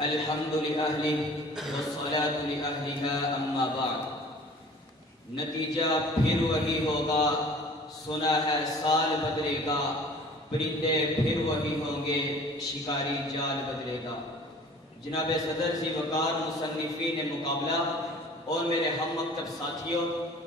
الحمد لأهله والصلاة لأهلها اما بعد۔ نتیجہ پھر وہی ہوگا، سنا ہے سال بدلے گا، پرندے پھر وہی ہوں گے، شکاری جال بدلے گا۔ جناب صدر ذی وقار مصنفین مقابلہ اور میرے ہم مکتب ساتھیوں،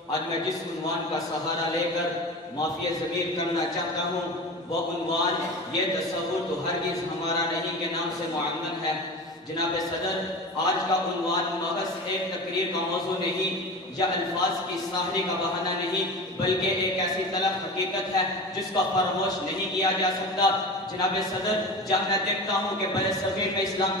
آج میں جس عنوان کا سہارا لے کر معافی ضمیر کرنا چاہتا ہوں وہ عنوان یہ تصور تو ہرگز ہمارا نہیں کے نام سے معین ہے۔ جناب صدر، آج کا عنوان محض ایک تقریر کا موضوع نہیں یا الفاظ کی ساحری کا بہانہ نہیں، بلکہ ایک ایسی تلخ حقیقت ہے جس کا فراموش نہیں کیا جا سکتا۔ جناب صدر، جب میں دیکھتا ہوں کہ بر صغیر میں اسلام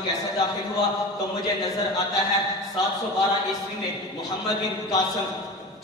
کیسے داخل ہوا تو مجھے نظر آتا ہے 712 عیسوی میں محمد بن قاسم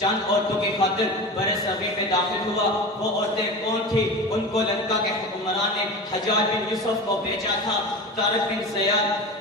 چند عورتوں کی خاطر بر صغیر میں داخل ہوا۔ وہ عورتیں کون تھی؟ ان کو لنکا کے حکمران نے حجاج بن یوسف کو بیچا تھا۔ طارق بن زیاد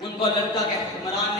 ان کو لنکا کے حکمران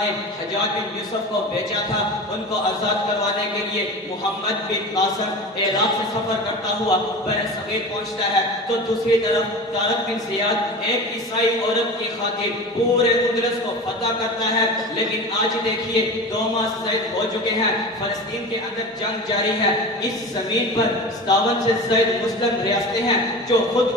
نے حجاج بن یوسف کو بیچا تھا۔ ان کو آزاد کروانے کے لیے محمد بن قاسم عراق سے سفر کرتا ہوا بر صغیر پہنچتا ہے تو دوسری طرف طارق بن زیاد ایک عیسائی عورت کی خاطر پورے اندلس کو فتح کرتا ہے۔ لیکن آج دیکھیے 2 ماہ زائد ہو چکے ہیں، فلسطین کے اندر جنگ جاری ہے۔ اس زمین پر 57 سے زائد مسلم ریاستیں ہیں جو خود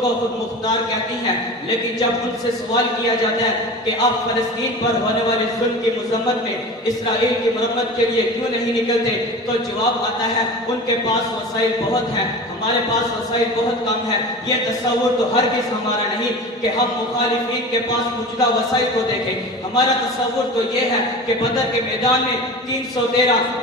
کو خود مختار کہتی ہیں، لیکن جب ان سے سوال کیا جاتا ہے کہ آپ فلسطین پر ہونے والے ظلم کی مذمت میں اسرائیل کی مرمت کے لیے کیوں نہیں نکلتے تو جواب آتا ہے ان کے پاس وسائل بہت ہیں، ہمارے پاس وسائل بہت کم ہے۔ یہ تصور تو ہرگز ہمارا نہیں کہ ہم مخالفین کے پاس موجودہ وسائل کو دیکھیں۔ ہمارا تصور تو یہ ہے کہ بدر کے میدان میں 313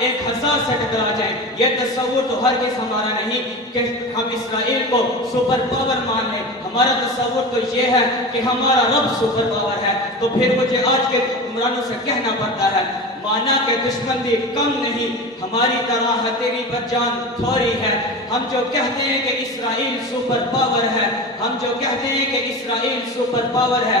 1000 سے ٹکرا جائیں۔ یہ تصور تو ہرگز ہمارا نہیں کہ ہم اسرائیل کو سپر پاور مان لیں۔ ہمارا تصور تو یہ ہے کہ ہمارا رب سپر پاور ہے۔ تو پھر مجھے آج کے حکمرانوں سے کہنا پڑتا ہے، مانا کہ دشمن بھی کم نہیں، ہماری طرح ہتھیلی پر جان تھوڑی ہے۔ ہم جو کہتے ہیں کہ اسرائیل سپر پاور ہے، ہم جو کہتے ہیں کہ اسرائیل سپر پاور ہے،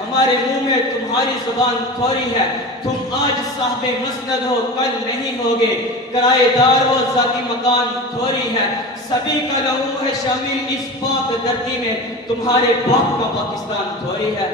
ہمارے منہ میں تمہاری زبان تھوڑی ہے۔ تم آج صاحب مسند ہو، کل نہیں ہوگے، کرائے دار و ذاتی مکان تھوڑی ہے۔ سبھی کا لہو ہے شامل اس پاک دھرتی میں، تمہارے باپ کا پاکستان تھوڑی ہے۔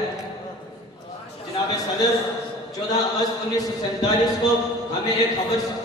جناب صدر، 14 اگست 1947 کو ہمیں ایک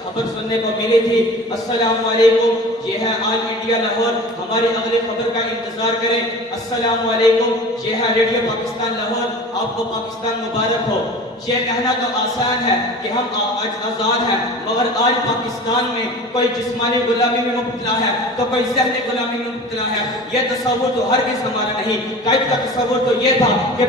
خبر سننے کو ملی تھی۔ السلام علیکم، یہ ہے آج انڈیا لاہور، ہماری اگلی خبر کا انتظار کریں۔ السلام علیکم، یہ ہے ریڈیو پاکستان لاہور، آپ کو پاکستان مبارک ہو۔ یہ کہنا تو آسان ہے کہ ہم آج آزاد ہیں، مگر آج پاکستان میں کوئی جسمانی غلامی میں مبتلا ہے تو کوئی ذہنی غلامی میں مبتلا ہے۔ یہ تصور تو ہرگز ہمارا نہیں۔ قائد کا تصور تو یہ تھا کہ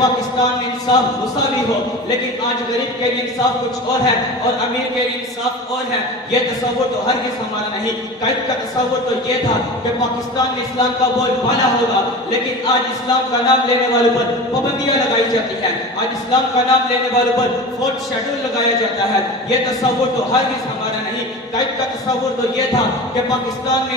پاکستان میں انصاف مساوی ہو، لیکن آج غریب کے لیے انصاف کچھ اور ہے اور امیر کے لیے انصاف اور ہے۔ یہ تصور تو ہرگز ہمارا نہیں۔ قائد کا تصور تو یہ تھا کہ پاکستان میں اسلام کا بول بالا ہوگا، لیکن آج اسلام کا نام لینے والوں پر پابندیاں لگائی جاتی ہیں، آج اسلام کا نام لینے والوں پر 4th شیڈول لگایا جاتا ہے۔ یہ تصور تو ہرگز ہمارا نہیں۔ قائد کا تصور تو یہ تھا کہ پاکستان میں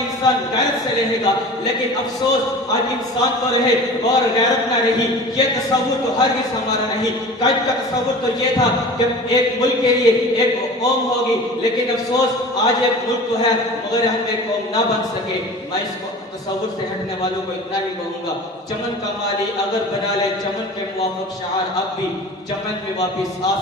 انسان غیرت سے رہے گا، لیکن افسوس آج انسان تو رہے اور غیرت نہ رہی۔ یہ تصور تو ہرگز ہمارا نہیں۔ قائد کا تصور تو یہ تھا کہ ایک ملک کے لیے ایک قوم ہوگی، لیکن افسوس آج ایک ملک تو ہے مگر ہم ایک قوم نہ بن سکے۔ میں اس تصور سے ہٹنے والوں کو اتنا ہی کہوں گا، چمن کا مالی اگر بنا لے چمن کے موافق شعار اب بھی چمن میں واپس آ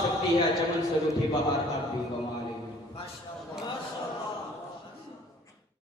سکتی ہے، چمن سے روٹھی بہار اب بھی۔